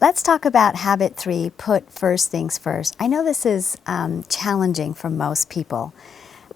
Let's talk about habit 3, put first things first. I know this is challenging for most people.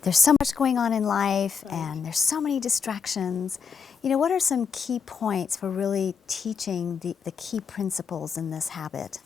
There's so much going on in life and there's so many distractions. You know, what are some key points for really teaching the key principles in this habit?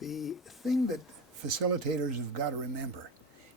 The thing that facilitators have got to remember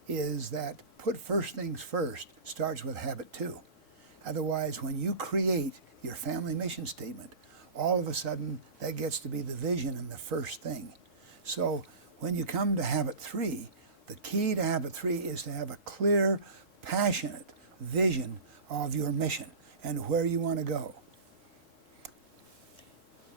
is that put first things first starts with habit 2. Otherwise, when you create your family mission statement, all of a sudden that gets to be the vision and the first thing. So when you come to habit 3, the key to habit 3 is to have a clear, passionate vision of your mission and where you want to go.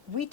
We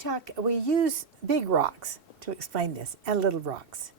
use big rocks to explain this and little rocks.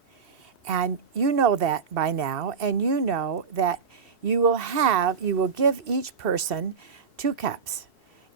And you know that by now, and you know that you will give each person 2 cups.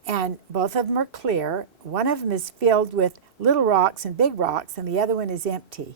And both of them are clear. One of them is filled with little rocks and big rocks, and the other one is empty.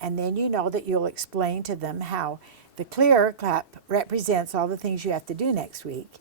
And then you know that you'll explain to them how the clear cup represents all the things you have to do next week,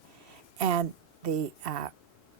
and the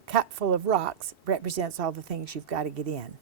cup full of rocks represents all the things you've got to get in.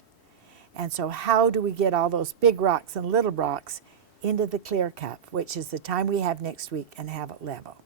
And so how do we get all those big rocks and little rocks into the clear cup, which is the time we have next week, and have it level?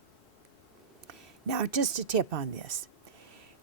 Now, just a tip on this.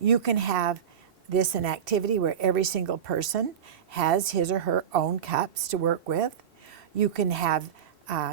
You can have this an activity where every single person has his or her own cups to work with. You can have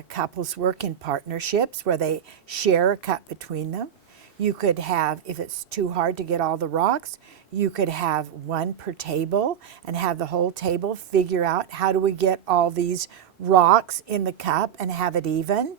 couples work in partnerships where they share a cup between them. You could have, if it's too hard to get all the rocks, you could have one per table and have the whole table figure out how do we get all these rocks in the cup and have it even.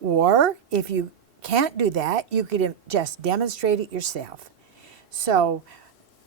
Or if you can't do that, you could just demonstrate it yourself. So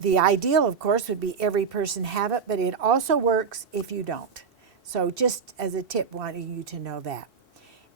the ideal, of course, would be every person have it, but it also works if you don't. So just as a tip, wanting you to know that.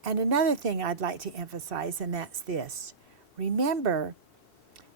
And another thing I'd like to emphasize, and that's this. Remember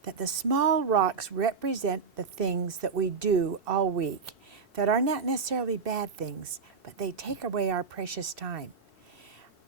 that the small rocks represent the things that we do all week that are not necessarily bad things, but they take away our precious time.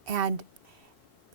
And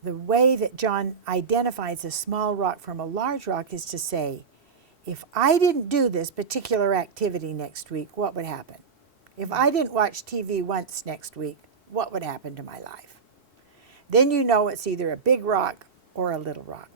the way that John identifies a small rock from a large rock is to say, if I didn't do this particular activity next week, what would happen? If I didn't watch TV once next week, what would happen to my life? Then you know it's either a big rock or a little rock.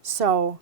So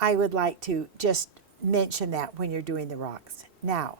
I would like to just mention that when you're doing the rocks. Now,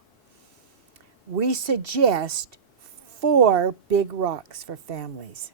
we suggest 4 big rocks for families.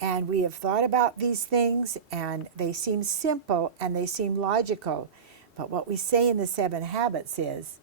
And we have thought about these things, and they seem simple and they seem logical. But what we say in the 7 habits is,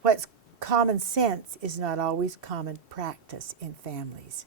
what's common sense is not always common practice in families.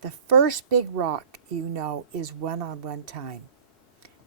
The first big rock, you know, is one-on-one time.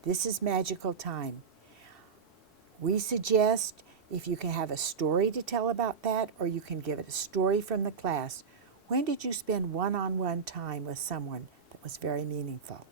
This is magical time. We suggest if you can have a story to tell about that, or you can give it a story from the class. When did you spend one-on-one time with someone that was very meaningful?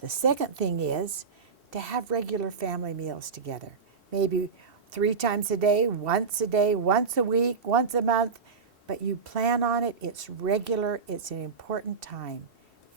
The second thing is to have regular family meals together. Maybe 3 times a day, once a week, once a month, but you plan on it, it's regular, it's an important time.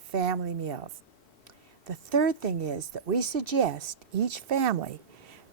Family meals. The third thing is that we suggest each family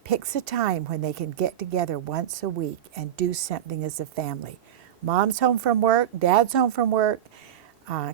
picks a time when they can get together once a week and do something as a family. Mom's home from work, dad's home from work,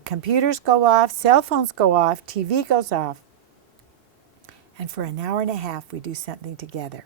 computers go off, cell phones go off, TV goes off. And for an hour and a half, we do something together.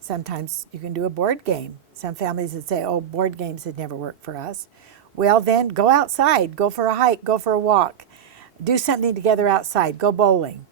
Sometimes you can do a board game. Some families would say, oh, board games would never work for us. Well, then go outside, go for a hike, go for a walk. Do something together outside, go bowling.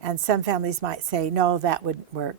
And some families might say, no, that wouldn't work.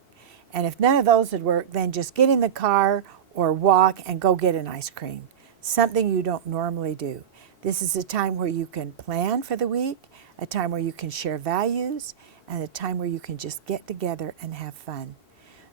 And if none of those would work, then just get in the car or walk and go get an ice cream. Something you don't normally do. This is a time where you can plan for the week, a time where you can share values, and a time where you can just get together and have fun.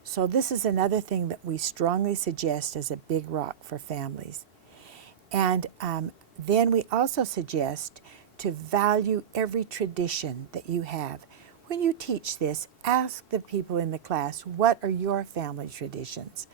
So this is another thing that we strongly suggest as a big rock for families. And then we also suggest to value every tradition that you have. When you teach this, ask the people in the class, what are your family traditions?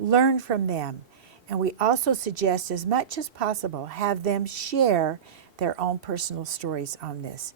Learn from them. And we also suggest, as much as possible, have them share their own personal stories on this.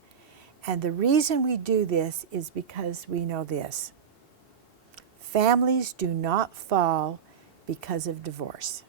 And the reason we do this is because we know this. Families do not fall because of divorce.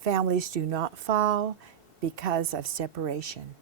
Families do not fall because of separation.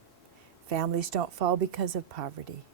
Families don't fall because of poverty.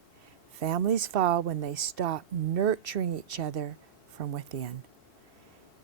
Families fall when they stop nurturing each other from within.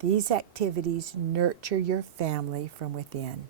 These activities nurture your family from within,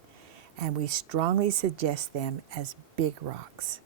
and we strongly suggest them as big rocks.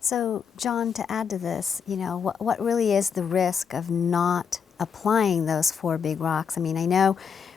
So, John, to add to this, what really is the risk of not applying those 4 big rocks? I mean, I know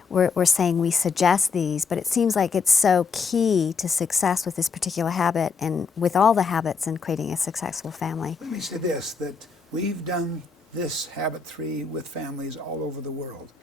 we're saying we suggest these, but it seems like it's so key to success with this particular habit and with all the habits in creating a successful family. Let me say this, that we've done this Habit 3 with families all over the world.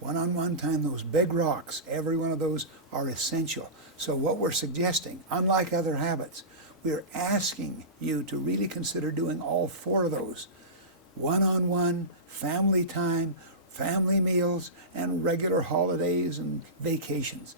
One-on-one time, those big rocks, every one of those are essential. So what we're suggesting, unlike other habits, we're asking you to really consider doing all 4 of those. One-on-one, family time, family meals, and regular holidays and vacations.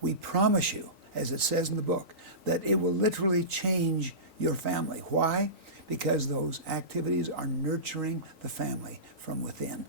We promise you, as it says in the book, that it will literally change your family. Why? Because those activities are nurturing the family from within.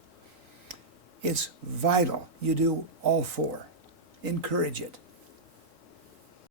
It's vital you do all 4. Encourage it.